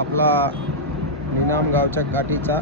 आपला निनाम गावच्या गाठीचा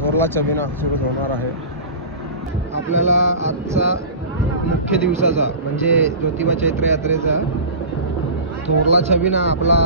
थोरला छबिना सुरू होणार आहे. आपल्याला आजचा मुख्य दिवसाचा म्हणजे ज्योतिबा चैत्र यात्रेचा थोरला छबिना आपला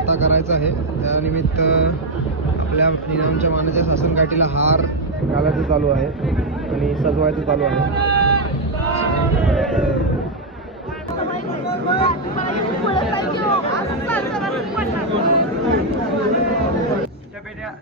आता करायचा आहे. त्यानिमित्त आपल्या निनामच्या मानाच्या शासन गाठीला हार घालायचं चालू आहे आणि सजवायचं चालू आहे.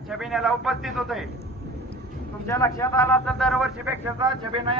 छबिन्याला उपस्थित होते. तुमच्या लक्षात आला तर दरवर्षीपेक्षा छबिना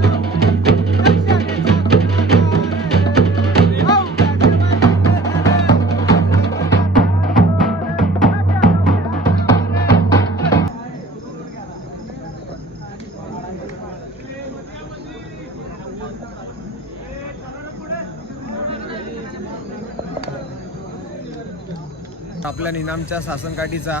आपल्या निनामच्या शासनकाठीचा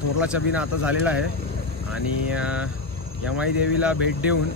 थोरला छबिना आता झालेला आहे आणि यमाई देवीला भेट देऊन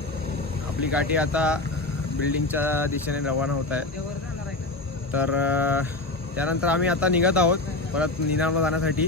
आपली गाठी आता बिल्डिंगच्या दिशेने रवाना होत आहे. तर त्यानंतर आम्ही आता निघत आहोत परत निनामला जाण्यासाठी.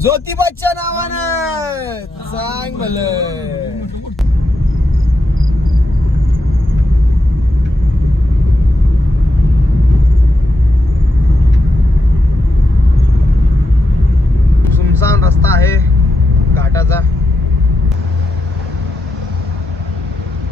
ज्योतिबाच्या नावानं सांग भलं. सुनसान रस्ता आहे घाटाचा.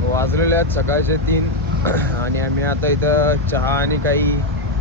वाजलेले आहेत सकाळचे 3 आणि आम्ही आता इथं चहा आणि काही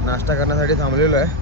नाश्ता करण्यासाठी थांबलेलो आहे.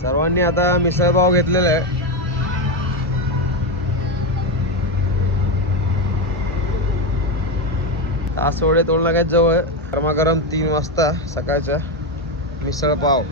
सर्वांनी आता मिसळपाव घेतलेला आहे. तासवडे टोल नाक्यात जवळ गरमागरम 3 वाजता सकाळचा मिसळपाव.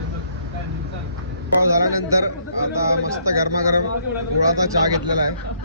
झाल्यानंतर आता मस्त गरमागरम गुळाचा चहा घेतलेला आहे.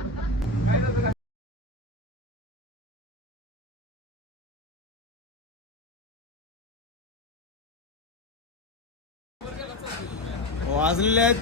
वाजलेले आहेत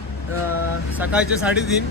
सकाळचे 3:30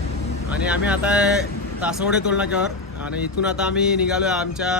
आणि आम्ही आता आहे तासवडे टोल नाक्यावर आणि इथून आता आम्ही निघालो आहे आमच्या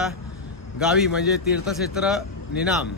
गावी म्हणजे तीर्थक्षेत्र निनाम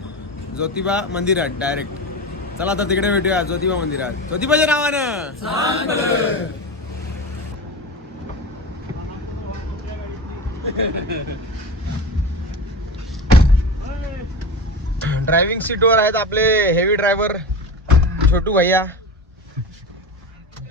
ज्योतिबा मंदिरात डायरेक्ट. चला आता तिकडे भेटूया ज्योतिबा मंदिरात ज्योतिबाच्या नावानं. ड्रायव्हिंग सीटवर आहेत आपले हेवी ड्रायव्हर छोटू भैया.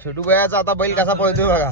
छोटू भैयाचा आता बैल कसा पळतोय बघा.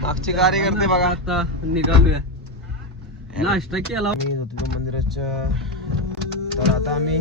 मागचे कार्यकर्ते बघा. आता निघालूया नाश्ता केला मी ज्योतिबा मंदिराच्या तर आता आम्ही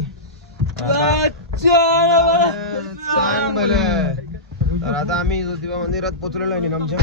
तर आता आम्ही ज्योतिबा मंदिरात पोहोचलेलो आहे निनामच्या.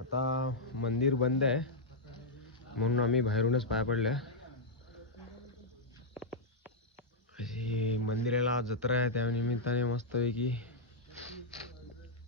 आता मंदिर बंद आहे म्हणून आम्ही बाहेरूनच पाया पडल्या. अशी मंदिराला जत्रा आहे त्या निमित्ताने मस्तपैकी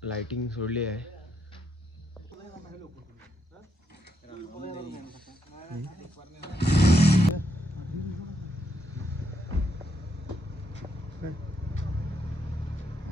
लाइटिंग सोडली आहे.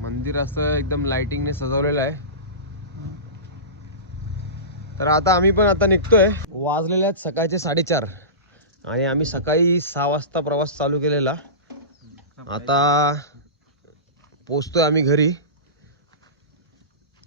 मंदिर असं एकदम लाइटिंगने सजवलेलं आहे. तर आता आम्ही पण आता निघतोय. वाजलेले आहेत सकाळचे 4:30 आणि आम्ही सकाळी 6 वाजता प्रवास चालू केलेला. आता पोचतोय आम्ही घरी.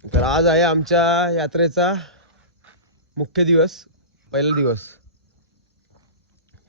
तर आज आहे आमच्या यात्रेचा मुख्य दिवस, पहिला दिवस.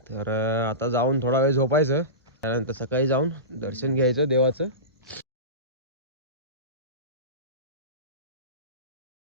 तर आता जाऊन थोडा वेळ झोपायचं, त्यानंतर सकाळी जाऊन दर्शन घ्यायचं देवाचं